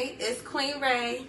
It's Queen Ray,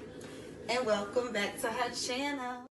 and welcome back to her channel.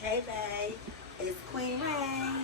Hey babe, it's Queen Ray,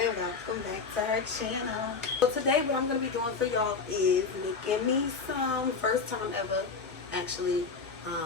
and welcome back to her channel. So today what I'm going to be doing for y'all is making me some, first time ever actually,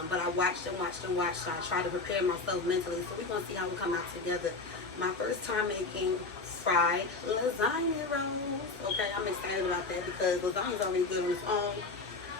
but I watched, so I tried to prepare myself mentally, so we're going to see how we come out together. My first time making fried lasagna rolls. Okay, I'm excited about that because lasagna's already good on its own.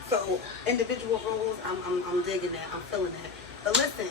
So individual rolls, I'm digging that, I'm feeling that. But listen,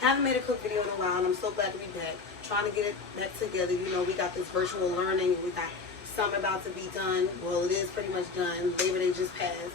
haven't made a cook video in a while, and I'm so glad to be back. Trying to get it back together. You know, we got this virtual learning, and we got some about to be done. Well, it is pretty much done. Labor Day just passed.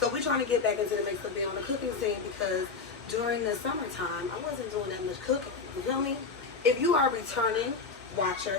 So we're trying to get back into the mix of being on the cooking scene because during the summertime, I wasn't doing that much cooking. You feel me? If you are a returning watcher,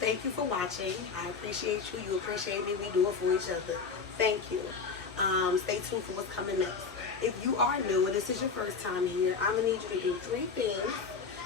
thank you for watching. I appreciate you. You appreciate me. We do it for each other. Thank you. Stay tuned for what's coming next. If you are new and this is your first time here, I'm going to need you to do 3 things.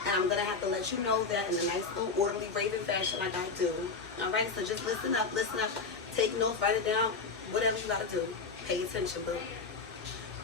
And I'm going to have to let you know that in a nice little orderly raving fashion like I do. Alright, so just listen up, take notes, write it down, whatever you got to do. Pay attention, boo.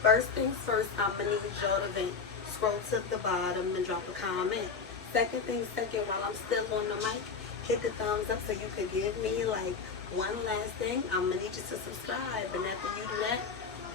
First things first, I'm going to need y'all to vent. Scroll to the bottom and drop a comment. Second thing second, while I'm still on the mic, hit the thumbs up so you could give me like one last thing. I'm going to need you to subscribe. And after you do that,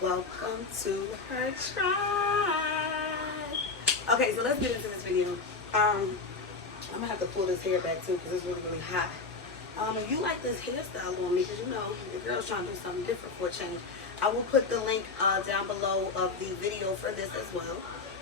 welcome to her tribe. Okay, so let's get into this video. I'm gonna have to pull this hair back too because it's really, really hot. If you like this hairstyle on me, because you know the girl's trying to do something different for a change, I will put the link down below of the video for this as well.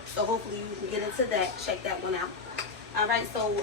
So hopefully you can get into that. Check that one out. Alright, so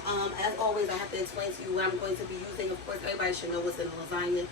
as always, I have to explain to you what I'm going to be using. Of course, everybody should know what's in a lasagna.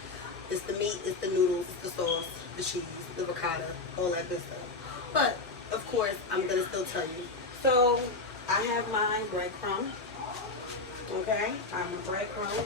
It's the meat, it's the noodles, it's the sauce, the cheese, the ricotta, all that good stuff. But, of course, I'm going to still tell you. So, I have my breadcrumb. Okay? I'm a breadcrumb.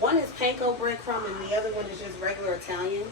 One is panko breadcrumb and the other one is just regular Italian.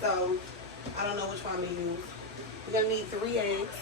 So, I don't know which one to use. You're going to need 3 eggs.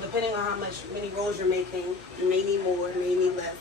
Depending on many rolls you're making, you may need more, you may need less.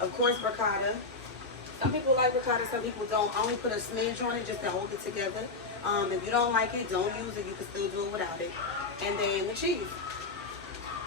Of course, ricotta. Some people like ricotta, some people don't. I only put a smidge on it just to hold it together. If you don't like it, don't use it. You can still do it without it. And then the cheese.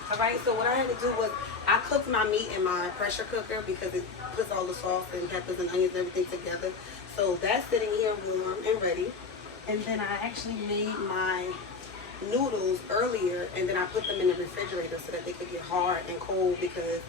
Alright, so what I had to do was I cooked my meat in my pressure cooker because it puts all the sauce and peppers and onions and everything together. So that's sitting here warm and ready. And then I actually made my noodles earlier, and then I put them in the refrigerator so that they could get hard and cold because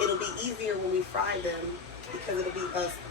it'll be easier when we fry them because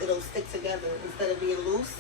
it'll stick together instead of being loose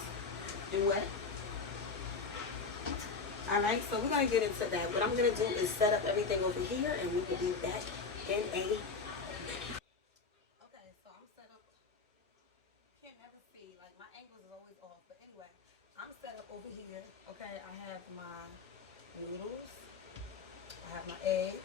and wet. Alright, so we're going to get into that. What I'm going to do is set up everything over here and we will be back in a... Okay, so I'm set up. Can't never see, like my angles is always off, but anyway, I'm set up over here. Okay, I have my noodles, I have my egg,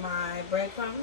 my breadcrumb,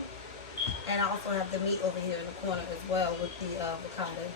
and I also have the meat over here in the corner as well with the ricotta.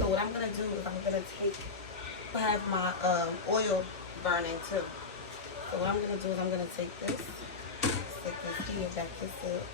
So what I'm going to do is I'm going to I have my oil burning too. So what I'm going to do is I'm going to take this, stick this here, back this up.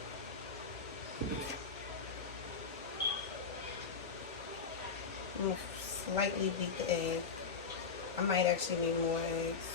I'm going to slightly beat the egg. I might actually need more eggs.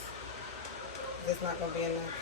It's not going to be enough.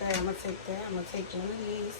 Okay, I'm going to take that. I'm going to take one of these.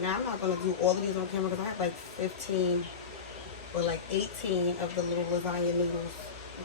Now, I'm not going to do all of these on camera because I have like 15 or like 18 of the little lasagna noodles.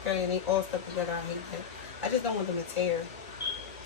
Okay, and they all stuck together. I hate that. I just don't want them to tear.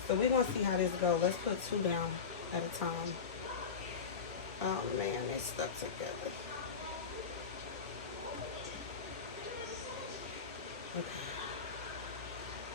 So we're going to see how this goes. Let's put 2 down at a time. Oh man, they stuck together. Okay.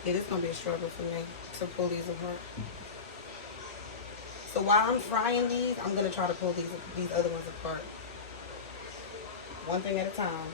Yeah, this is going to be a struggle for me to pull these apart. So while I'm frying these, I'm going to try to pull these other ones apart. One thing at a time.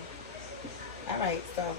Alright, so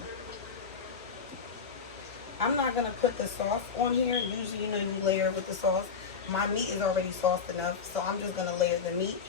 I'm not going to put the sauce on here. Usually, you know, you layer it with the sauce. My meat is already soft enough, so I'm just gonna layer the meat,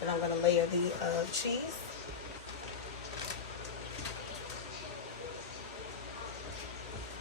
and I'm gonna layer the cheese.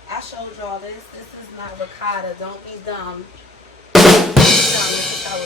I showed y'all this. This is not ricotta. Don't be dumb. This is how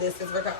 this is ricotta.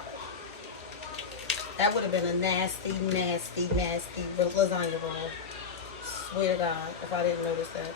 That would have been a nasty, nasty, nasty lasagna roll. Swear to God, if I didn't notice that.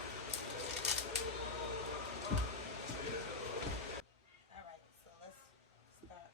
All right, so let's start.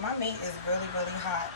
My meat is really, really hot.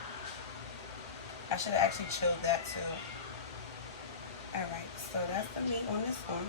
I should have actually chilled that too. All right, so that's the meat on this one.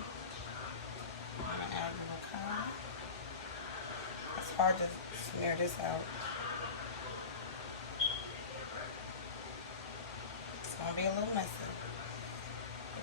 I'm gonna add the ricotta. It's hard to smear this out. It's gonna be a little messy.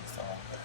It's all good.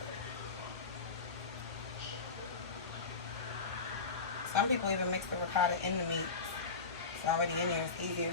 Some people even mix the ricotta in the meat. It's already in there. It's easier.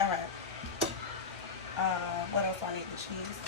All right. What else do I need? The cheese.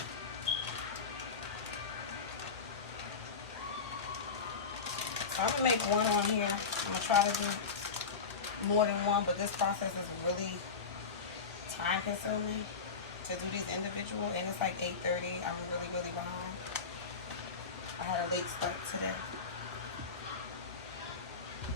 So I'm gonna make one on here. I'm gonna try to do more than one, but this process is really time consuming to do these individual, and it's like 8:30. I'm really, really behind. I had a late start today.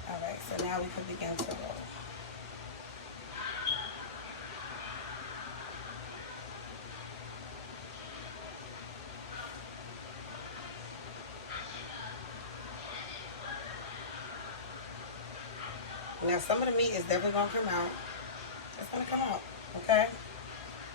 All right, so now we can begin to roll. Now some of the meat is definitely gonna come out. It's gonna come out, okay?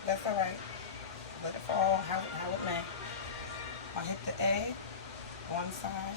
That's all right. Let it fall how it may. I'll hit the egg, one side,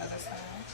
other side.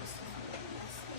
This is really messy.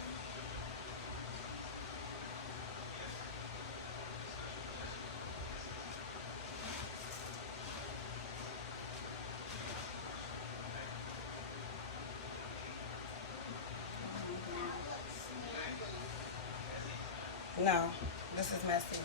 No, this is messy.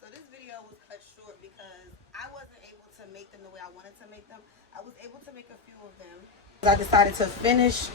So this video was cut short because I wasn't able to make them the way I wanted to make them. I was able to make a few of them. I decided to finish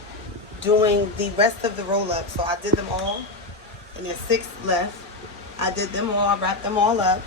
doing the rest of the roll-up. So I did them all, and there's 6 left. I did them all, I wrapped them all up.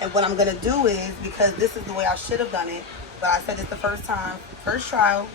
And what I'm gonna do is, because this is the way I should have done it, but I said it's the first time, first trial,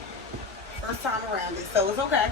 first time around it, so it's okay.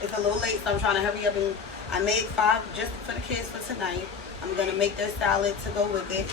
It's a little late, so I'm trying to hurry up, and I made 5 just for the kids for tonight. I'm gonna make their salad to go with it,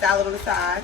salad on the side.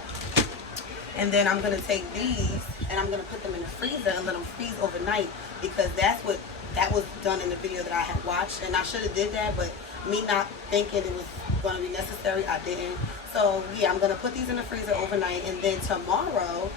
And then I'm gonna take these and I'm gonna put them in the freezer and let them freeze overnight, because that was done in the video that I had watched, and I should have did that, but me not thinking it was gonna be necessary, I didn't. So yeah, I'm gonna put these in the freezer overnight, and then tomorrow,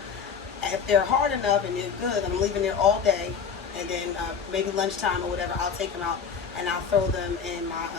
if they're hard enough and they're good, I'm leaving there all day, and then maybe lunchtime or whatever, I'll take them out and I'll throw them in my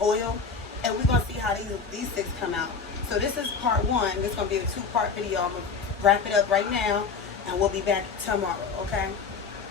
oil, and we're gonna see how these 6 come out. So this is part 1. This is gonna be a 2-part video. I'm gonna wrap it up right now, and we'll be back tomorrow. Okay.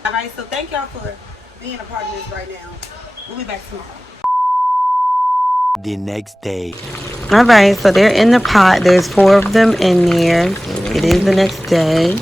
All right. So thank y'all for being a part of this right now. We'll be back tomorrow. The next day. All right, so they're in the pot. There's 4 of them in there. It is the next day.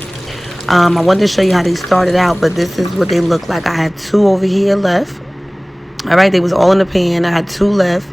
I wanted to show you how they started out, but this is what they look like. I had 2 over here left. All right, they was all in the pan. I had 2 left,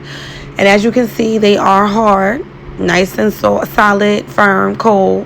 and as you can see, they are hard. nice and so solid, firm, cold.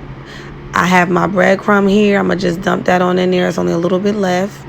I have my breadcrumb here. I'm going to just dump that on in there. It's only a little bit left.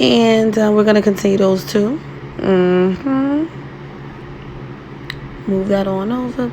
And we're going to continue those two. Move that on over.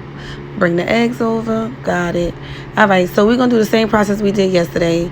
Bring the eggs over. Got it. All right, so we're going to do the same process we did yesterday.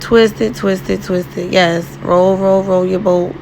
Twist it, twist it, twist it. Yes, roll, roll, roll your boat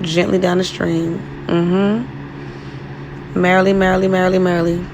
gently down the stream. Merrily, merrily, merrily, merrily.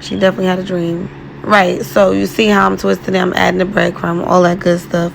She definitely had a dream. Right, so you see how I'm twisting it. I'm adding the breadcrumb, all that good stuff.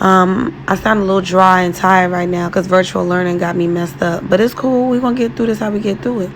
I sound a little dry and tired right now because virtual learning got me messed up. But it's cool. We're going to get through this how we get through it.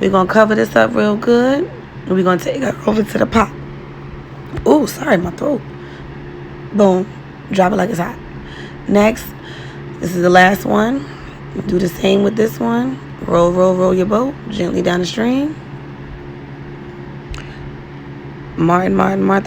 We're going to cover this up real good. And we're going to take it over to the pot. Ooh, sorry, my throat. Boom. Drop it like it's hot. Next, this is the last one. Do the same with this one. Roll, roll, roll your boat gently down the stream. Martin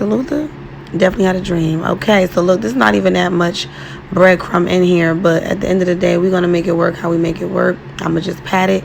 Luther definitely had a dream. Okay, so look, there's not even that much breadcrumb in here, but at the end of the day, we're going to make it work how we make it work. I'm going to just pat it,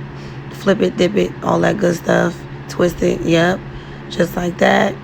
flip it, dip it, all that good stuff. Twist it, yep, just like that.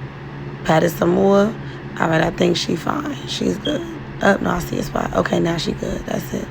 Pat it some more. All right, I think she's fine. She's good. Oh, no, I see a spot. Okay, now she good. That's it.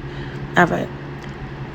All right.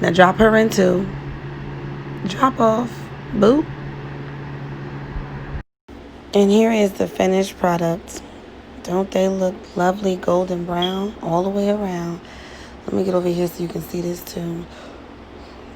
Now drop her in too. Drop off. Boop. And here is the finished product. Don't they look lovely golden brown all the way around? Let me get over here so you can see this too.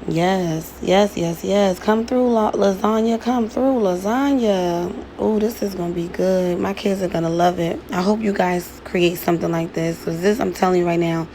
Yes, yes, yes, yes. Come through, lasagna. Come through, lasagna. Oh, this is going to be good. My kids are going to love it. I hope you guys create something like this. Because this, I'm telling you right now,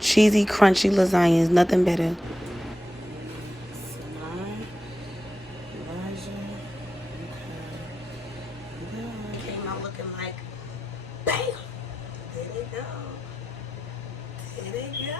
cheesy, crunchy lasagna is nothing better. Came out looking like, bam! There they go. There they go.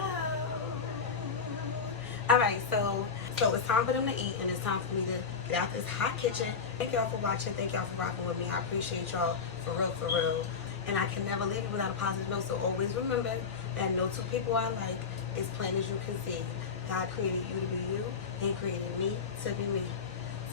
All right, so it's time for them to eat, and it's time for me to get out this hot kitchen. Thank y'all for watching. Thank y'all for rocking with me. I appreciate y'all for real, for real. And I can never leave you without a positive note. So always remember that no two people are alike. As plain as you can see. God created you to be you, and created me to be me.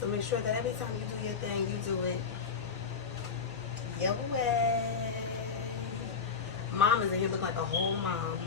So make sure that every time you do your thing, you do it your way. Mom is in here looking like a whole mom.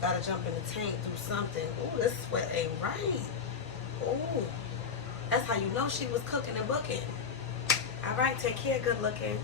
Gotta jump in the tank, do something. Ooh, this sweat ain't right. Ooh, that's how you know she was cooking and booking. All right, take care, good looking.